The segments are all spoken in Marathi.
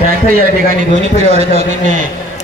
त्यांचं या ठिकाणी दोन्ही परिवाराच्या वतीने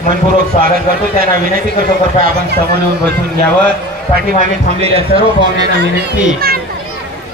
मनपूर्वक स्वागत करतो। त्यांना विनंती करतो कृपया आपण समोर येऊन बसून घ्यावं। पाठीमागे थांबलेल्या सर्व पाहुण्यांना विनंती,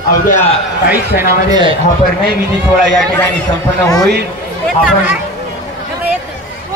अवघ्या काही क्षणामध्ये हा परिणय विधी सोहळा या ठिकाणी संपन्न होईल। आपण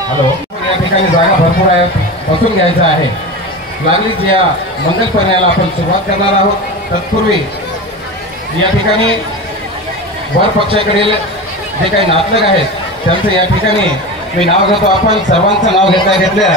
हॅलो, या ठिकाणी जागा भरपूर आहे, बसून घ्यायचं आहे। लागलीच या मंगल पर्यायाला आपण सुरुवात करणार आहोत। तत्पूर्वी या ठिकाणी वर पक्षाकडील जे काही नातलग आहेत त्यांचं या ठिकाणी मी नाव घेतो। आपण सर्वांचं नाव घेतल्या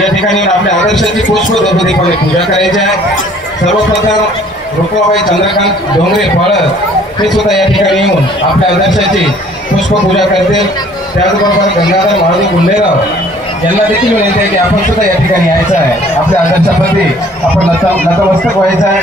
या ठिकाणी आपल्या आदर्शाची पुष्प द्रौपदीपणे पूजा करायची आहे। सर्वप्रथम रुक्माबाई चंद्रकांत डोंगरे फळस हे सुद्धा या ठिकाणी येऊन आपल्या आदर्शाची पुष्पपूजा करतील। त्याचबरोबर गंगाधर महादेव गुंडेराव यांना देखील विनंती आहे की आपण सुद्धा या ठिकाणी यायचं आहे, आपल्या आदर्शाप्रती आपण नतमस्तक व्हायचं आहे।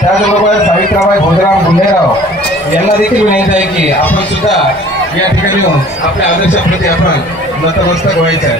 त्याचबरोबर सावित्राबाई भोजराम गुंडेराव यांना देखील विनंती आहे की आपण सुद्धा या ठिकाणी येऊन आपल्या आदर्शाप्रती आपण नतमस्तक व्हायचं आहे।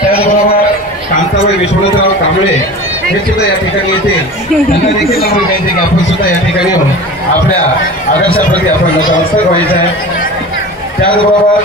त्याचबरोबर कांताबाई विश्वनाथराव कांबळे हे सुद्धा या ठिकाणी येतील, त्यांना देखील विनंती की आपण सुद्धा या ठिकाणी येऊन आपल्या आदर्शाप्रती आपण नतमस्तक व्हायचं आहे। त्याचबरोबर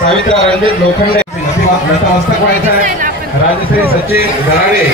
सावित्रा रणजित लोखंडे नतमस्तक व्हायचं आहे। राजश्री सचिन गराडे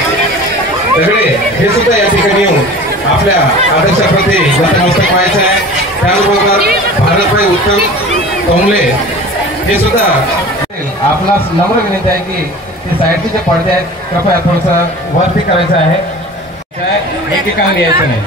दगडे हे सुद्धा या ठिकाणी येऊन आपल्या आदर्शाप्रती नतमस्तक व्हायचं आहे। त्याचबरोबर भारतभाई उत्तम कमले हे सुद्धा आपला नम्र विनंती आहे की ते साईडचे जे पडदे आहेत कृपया थोडंसं वरती करायचं आहे, एकेकाने यायचं नाही।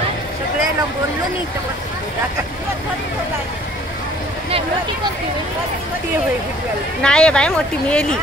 नाही बाई, मोठी मेली,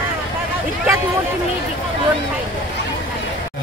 इतक्यात मोठी मेली।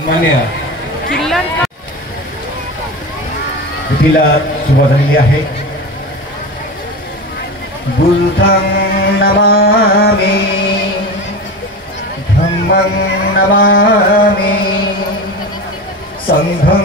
मान्य तिला सुरुवात झालेली आहे। बुद्धं नमामि, धम्मं नमामि, संघं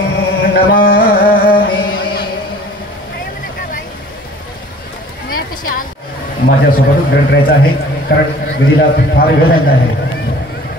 नमामि। माझ्यासोबतच ग्रंथ करायचं आहे कारण विधीला फार वेळ लागला आहे।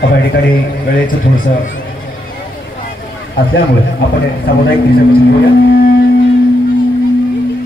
आपण या ठिकाणी वेळेचं थोडंसं असल्यामुळे आपण सामुदायिक दिवसापासून बोलूया।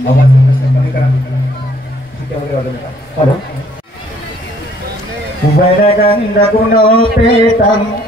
आवाज कमी करा, हॅलो। वरगन्धगुणोपेतं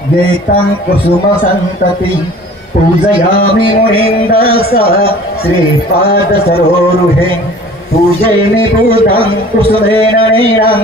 वेतं कुसुमसन्तति पूजयामि मुनीन्द्रस्य श्रीपादसरोरुहे। पूजयामि बुधं कुसुमेन नीलं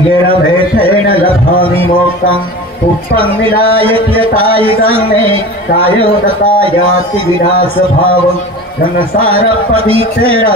येन लभामि मोक्षं। पुष्पं विनायक्यतायुगं मे कायोदतायाति विनाशभावं। रंगसारपदीपेन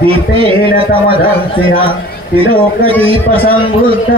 दीपेन तमदंसिना त्रिलोकदीपसंबुद्ध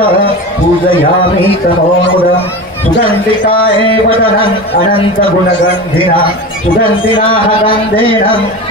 पूजयामि तमोमुदं। सुगन्धिकाय वदनम् अनन्तगुणगन्धिना सुगन्धिनाः गन्धेन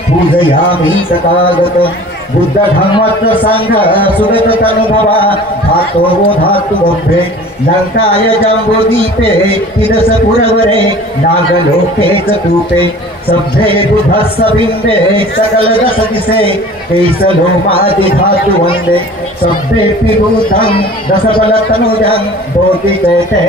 पूजयामि तथागतम्। बुद्ध धम्मत्व संघ सुगत तनुभवा धातो धातु गभ्रे। लंकाय जम्बूदीपे तिदस पुरवरे नागलोके चतुपे। सभ्ये बुधस्स बिम्बे सकल दश दिशे केशलोमादि धातु वन्दे। सभ्ये बुद्धं दश बल तनुजं बोधिचैते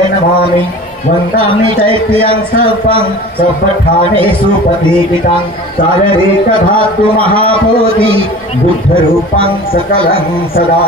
नमामि। वन्दामि चैत्यं सर्पं सर्वठानेषु प्रतीकितं। शारीरिक धातु महाबोधि बुद्धरूपं सकलं सदा।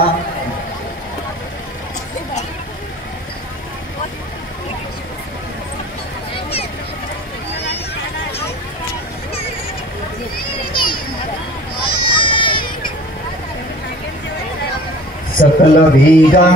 सकल वेगं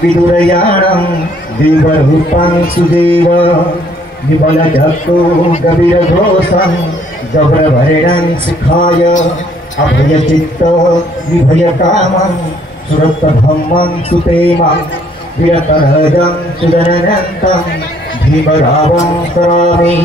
विदुरयाणं देवरूपं सुदेव। विबलजगतो गभीरघोषं गौरवर्णं सुखाय। अभयचित्त विभयकामं सुरतधम्मं सुतेमं। विरतरजं सुदनन्तं भीमरावं करामि।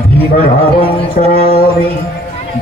भीमरावं करामि,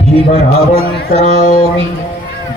भीमरावं करामि।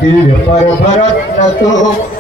दिव्य परभरत्न तो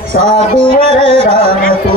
साधु वरदान तो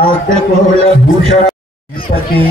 आद्यकुल भूषण। पति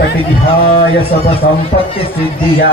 पतिविहाय सब संपत्ति सिद्धिया।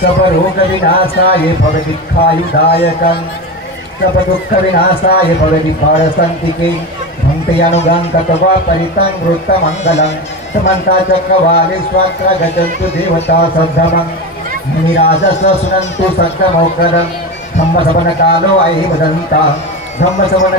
सब रोग विनाशाय भवदीक्षायुदायकं। सब दुःख विनाशाय भवदीपारसन्तिके। भक्ति अनुगं तत्वा परितं वृत्तमङ्गलं। समन्ता चक्रवाले स्वात्र गच्छन्तु देवता सद्धमं। मुनिराजस सुनन्तु सक्रमोक्करम्। धम्म सवन कालो आई वदंता। धम्म सवन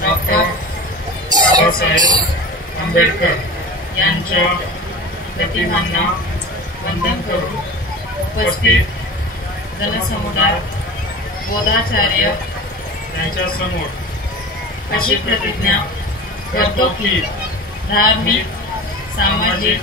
डॉक्टर बाबासाहेब आंबेडकर यांच्या प्रतिमांना वंदन करून उपस्थित जनसमुदाय बोधाचार्य यांच्या समोर अशी प्रतिज्ञा करतो की धार्मिक, सामाजिक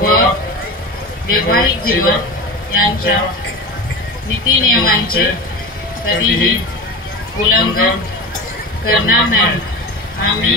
व वैवाहिक जीवन यांच्या नीती नियमांचे कधीही उल्लंघन करणार नाही। आम्ही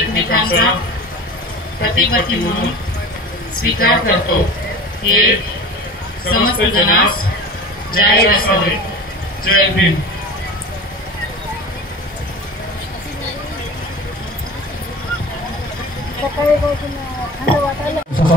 एकमेकांचा पती-पत्नी म्हणून स्वीकार करतो। हे समस्त जनास जाहीर असावे। जय भीम।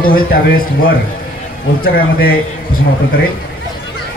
होईल त्यावेळेस वर उंचगडामध्ये समापन करेल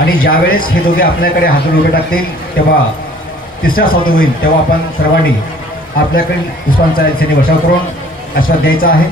आणि ज्यावेळेस हे दोघे आपल्याकडे हातून उभे टाकतील तेव्हा तिसरा साधू होईल तेव्हा आपण सर्वांनी आपल्याकडील पुष्पांचा यांनी वर्षाव करून आशीर्वाद द्यायचा आहे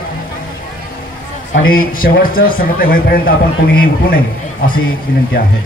आणि शेवटचं समर्थ होईपर्यंत आपण कोणीही उठू नये अशी विनंती आहे।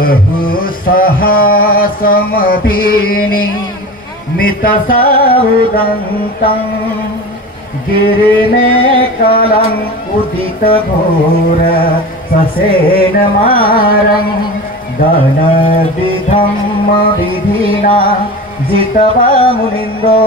बहुसहा समभिनी मितसाउदन्तं गिरिने कालं उदित घोर ससेन मारं गणविधं विधिना जितवा मुनिन्दो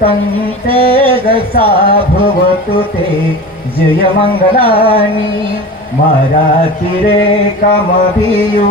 तन्ते दशा भवतु ते जयमङ्गलानि मरातिरे कमभियु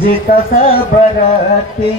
जितस भरति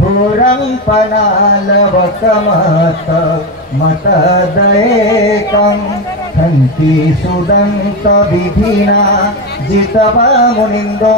भूरं पनालवकमत मतदयेकं हन्ति सुदन्त विधिना जितवा मुनिन्दो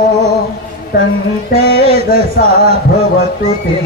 तन्ते दशा भवतु ते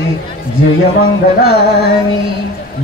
जयमङ्गलानि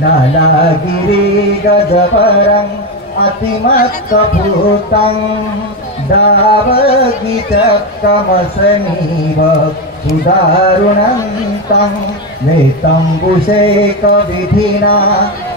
नालागिरि गजवरं अतिमत्कभूतं दावगीतकमसनीव सुदारुणन्तं नेतम्बुशेकविधिना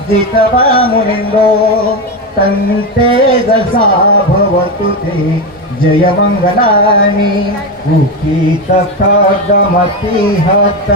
जितवा मुनिन्दो तन्ते दशा भवतु ते जयमङ्गलानि उकितखड्गमतिहत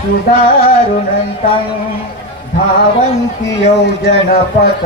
सुदारुणन्तं धावन्ति योजनपथ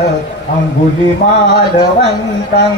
अङ्गुलिमालवन्तं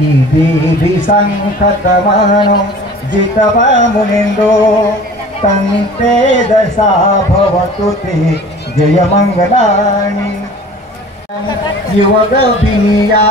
देवी शङ्खतमानो जितवा मुनिन्दो तन्ते दशा भवतु ते जयमङ्गलानि युवगविनीया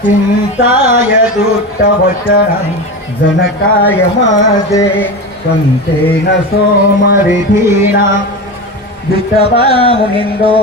चिन्ताय दुष्टवचनं जनकाय माजे कन्तेन सोमरिधिना जितवा मुनिन्दो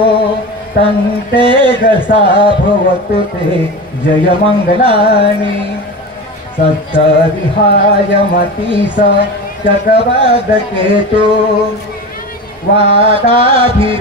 तन्ते दशा भवतु ते जयमङ्गलानि सत्तविहाय मतीस चकवादकेतु वादाभिरोपितमणम्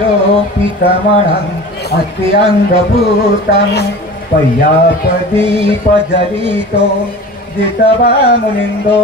अत्यङ्गभूतं पय्यापदीपजलितो जितवा मुनिन्दो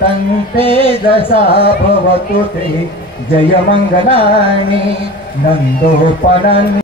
तन्ते दशा भवतु ते जयमङ्गलानि नन्दोपनन्